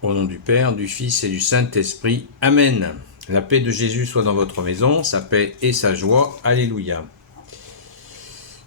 Au nom du Père, du Fils et du Saint-Esprit. Amen. La paix de Jésus soit dans votre maison, sa paix et sa joie. Alléluia.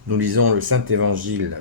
Nous lisons le Saint-Évangile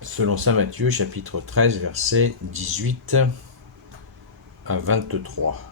selon Saint Matthieu, chapitre 13, versets 18 à 23.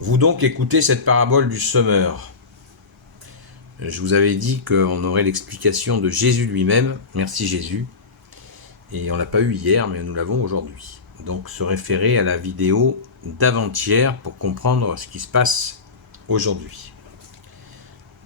Vous donc écoutez cette parabole du semeur. Je vous avais dit qu'on aurait l'explication de Jésus lui-même. Merci Jésus. Et on ne l'a pas eu hier, mais nous l'avons aujourd'hui. Donc se référer à la vidéo d'avant-hier pour comprendre ce qui se passe aujourd'hui.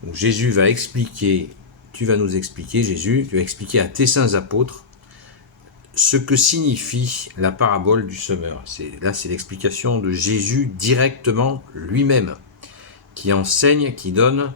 Donc Jésus va expliquer, tu vas nous expliquer, Jésus, tu vas expliquer à tes saints apôtres ce que signifie la parabole du semeur. Là, c'est l'explication de Jésus directement lui-même, qui enseigne, qui donne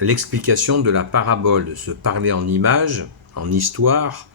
l'explication de la parabole, de se parler en images, en histoire.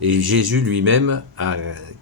Et Jésus lui-même,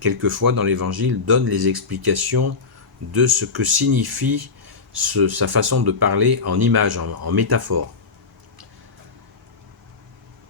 quelquefois dans l'Évangile, donne les explications de ce que signifie sa façon de parler en images, en métaphore.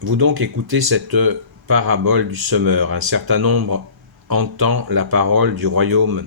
Vous donc écoutez cette parabole du semeur. Un certain nombre entend la parole du royaume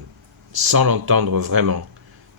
sans l'entendre vraiment.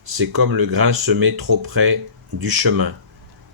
C'est comme le grain semé trop près du chemin.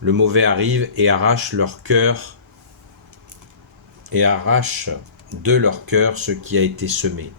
Le mauvais arrive et arrache leur cœur et arrache de leur cœur ce qui a été semé.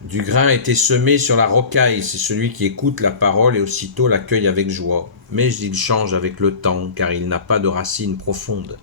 Du grain a été semé sur la rocaille, c'est celui qui écoute la parole et aussitôt l'accueille avec joie. Mais il change avec le temps, car il n'a pas de racines profondes.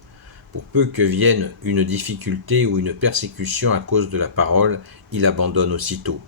Pour peu que vienne une difficulté ou une persécution à cause de la parole, il abandonne aussitôt.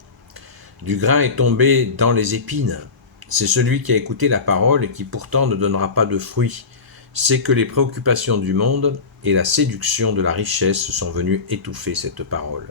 Du grain est tombé dans les épines. C'est celui qui a écouté la parole et qui pourtant ne donnera pas de fruits. C'est que les préoccupations du monde et la séduction de la richesse sont venues étouffer cette parole.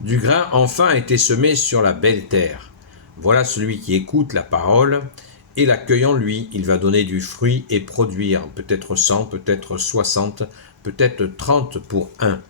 Du grain enfin a été semé sur la belle terre. Voilà celui qui écoute la parole, et l'accueillant lui, il va donner du fruit et produire, peut-être 100, peut-être 60, peut-être 30 pour un.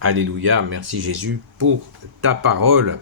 Alléluia, merci Jésus pour ta parole,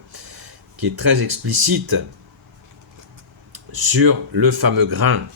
qui est très explicite sur le fameux grain.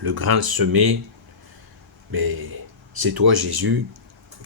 Le grain semé, mais c'est toi Jésus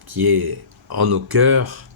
qui est en nos cœurs.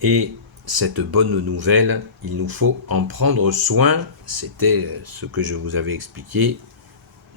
Et cette bonne nouvelle, il nous faut en prendre soin. C'était ce que je vous avais expliqué,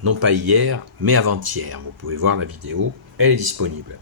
non pas hier, mais avant-hier. Vous pouvez voir la vidéo, elle est disponible.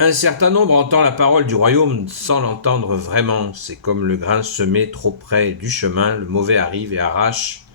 Un certain nombre entend la parole du royaume sans l'entendre vraiment. C'est comme le grain semé trop près du chemin. Le mauvais arrive et arrache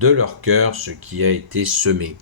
de leur cœur ce qui a été semé.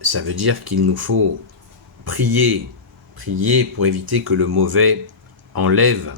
Ça veut dire qu'il nous faut prier pour éviter que le mauvais enlève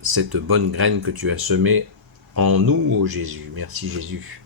cette bonne graine que tu as semée en nous, ô Jésus. Merci Jésus.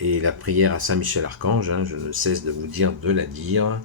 Et la prière à Saint Michel Archange, je ne cesse de vous dire de la dire.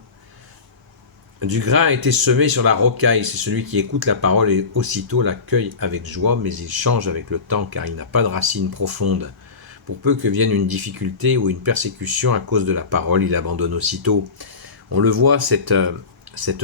Du grain a été semé sur la rocaille, c'est celui qui écoute la parole et aussitôt l'accueille avec joie, mais il change avec le temps car il n'a pas de racines profondes. Pour peu que vienne une difficulté ou une persécution à cause de la parole, il abandonne aussitôt. On le voit, cette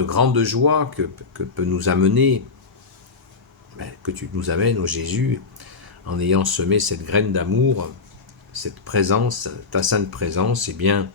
grande joie que peut nous amener, que tu nous amènes, ô Jésus, en ayant semé cette graine d'amour, cette présence, ta sainte présence, eh bien,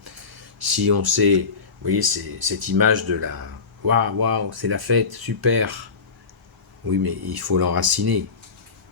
si on sait, vous voyez, cette image de la waouh, c'est la fête, super. Oui, mais il faut l'enraciner.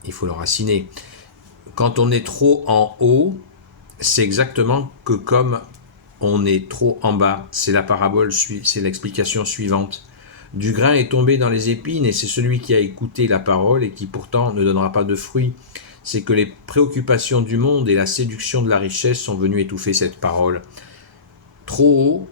Il faut l'enraciner. Quand on est trop en haut, c'est exactement que comme on est trop en bas. C'est la parabole, c'est l'explication suivante. Du grain est tombé dans les épines et c'est celui qui a écouté la parole et qui pourtant ne donnera pas de fruits. C'est que les préoccupations du monde et la séduction de la richesse sont venues étouffer cette parole. Trop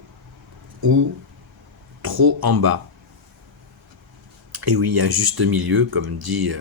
haut ou trop en bas. Et oui, il y a un juste milieu, comme dit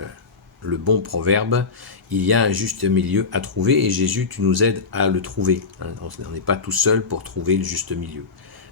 le bon proverbe, il y a un juste milieu à trouver et Jésus, tu nous aides à le trouver. On n'est pas tout seul pour trouver le juste milieu.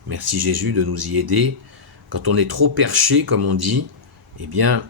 Merci Jésus de nous y aider. Quand on est trop perché, comme on dit, eh bien,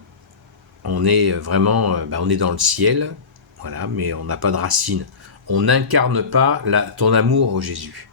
on est vraiment, on est dans le ciel, voilà, mais on n'a pas de racines. On n'incarne pas ton amour, ô Jésus.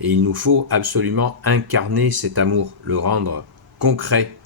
Et il nous faut absolument incarner cet amour, le rendre concret.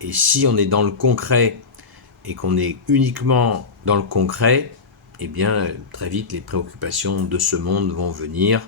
Et si on est dans le concret et qu'on est uniquement dans le concret, eh bien, très vite, les préoccupations de ce monde vont venir.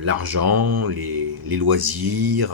L'argent, les loisirs,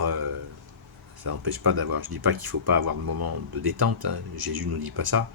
Ça n'empêche pas d'avoir, je ne dis pas qu'il ne faut pas avoir de moments de détente, hein. Jésus ne nous dit pas ça.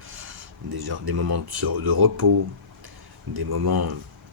Des moments de repos, des moments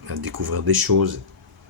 à découvrir des choses,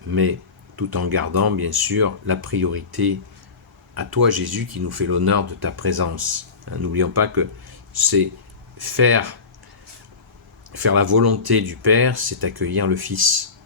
mais tout en gardant bien sûr la priorité à toi Jésus qui nous fait l'honneur de ta présence. N'oublions pas que c'est faire la volonté du Père, c'est accueillir le Fils.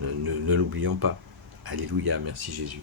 Ne l'oublions pas. Alléluia, merci Jésus.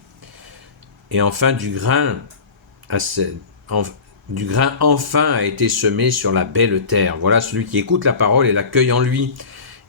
Et enfin, du grain enfin a été semé sur la belle terre. Voilà celui qui écoute la parole et l'accueille en lui.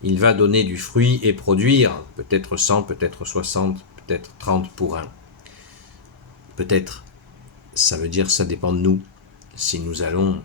Il va donner du fruit et produire, peut-être 100, peut-être 60, peut-être 30 pour un. Peut-être, ça veut dire ça dépend de nous. Si nous allons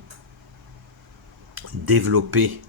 développer.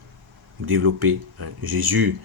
Jésus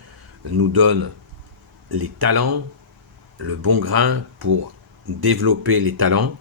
nous donne les talents, le bon grain pour développer les talents,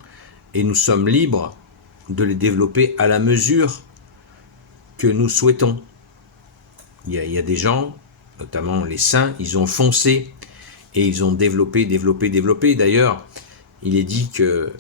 et nous sommes libres de les développer à la mesure que nous souhaitons. Il y a des gens, notamment les saints, ils ont foncé et ils ont développé. D'ailleurs, il est dit que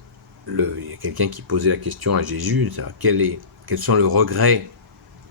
il y a quelqu'un qui posait la question à Jésus, quels sont les regrets,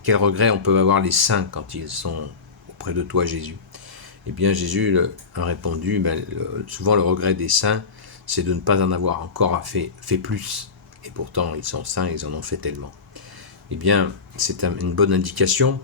quels regrets on peut avoir les saints quand ils sont auprès de toi, Jésus? Eh bien, Jésus a répondu, souvent le regret des saints, c'est de ne pas en avoir encore fait plus. Et pourtant, ils sont saints, ils en ont fait tellement. Eh bien, c'est une bonne indication,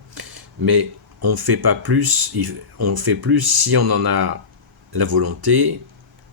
mais on ne fait pas plus, on fait plus si on en a la volonté,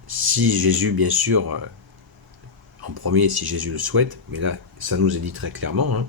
si Jésus, bien sûr, en premier, si Jésus le souhaite, mais là, ça nous est dit très clairement, hein,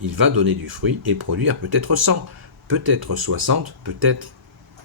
il va donner du fruit et produire peut-être 100, peut-être 60, peut-être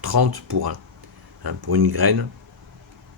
30 pour un. Hein, pour une graine,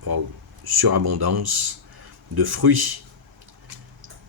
wow, surabondance de fruits.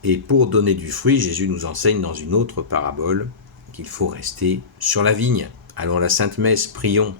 Et pour donner du fruit, Jésus nous enseigne dans une autre parabole qu'il faut rester sur la vigne. Allons à la Sainte Messe, prions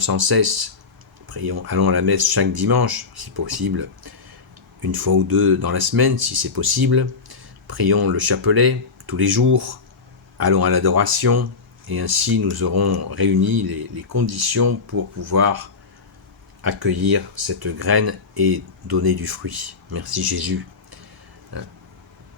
sans cesse, allons à la messe chaque dimanche, si possible, une fois ou deux dans la semaine, si c'est possible. Prions le chapelet tous les jours, allons à l'adoration, et ainsi nous aurons réuni les conditions pour pouvoir accueillir cette graine et donner du fruit. Merci Jésus.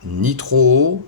Ni trop haut,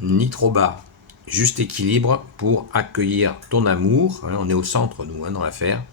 ni trop bas. Juste équilibre pour accueillir ton amour. On est au centre, nous, dans l'affaire.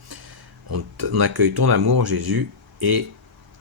On accueille ton amour, Jésus, et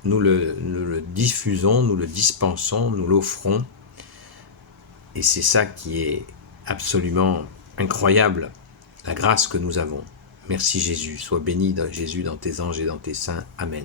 nous le diffusons, nous le dispensons, nous l'offrons. Et c'est ça qui est absolument incroyable, la grâce que nous avons. Merci Jésus. Sois béni, Jésus, dans tes anges et dans tes saints. Amen.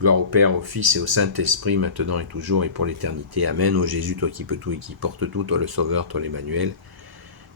Gloire au Père, au Fils et au Saint-Esprit, maintenant et toujours et pour l'éternité. Amen. Ô Jésus, toi qui peux tout et qui portes tout, toi le Sauveur, toi l'Emmanuel.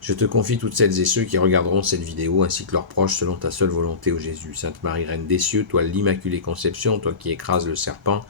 Je te confie toutes celles et ceux qui regarderont cette vidéo, ainsi que leurs proches, selon ta seule volonté, ô Jésus. Sainte Marie, Reine des cieux, toi l'Immaculée Conception, toi qui écrases le serpent,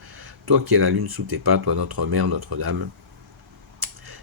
toi qui as la lune sous tes pas, toi notre Mère, Notre-Dame.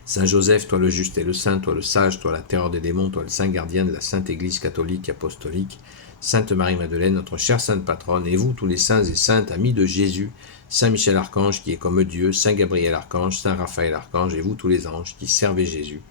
Saint Joseph, toi le juste et le saint, toi le sage, toi la terreur des démons, toi le saint gardien de la Sainte Église catholique apostolique, Sainte Marie-Madeleine, notre chère sainte patronne, et vous tous les saints et saintes, amis de Jésus, Saint Michel Archange qui est comme Dieu, Saint Gabriel Archange, Saint Raphaël Archange, et vous tous les anges qui servez Jésus.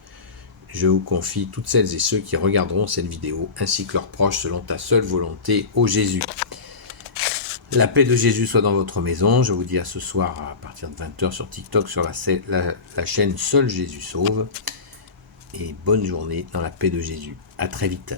Je vous confie toutes celles et ceux qui regarderont cette vidéo, ainsi que leurs proches, selon ta seule volonté, ô Jésus. La paix de Jésus soit dans votre maison. Je vous dis à ce soir à partir de 20h sur TikTok, sur la chaîne Seul Jésus Sauve. Et bonne journée dans la paix de Jésus. À très vite.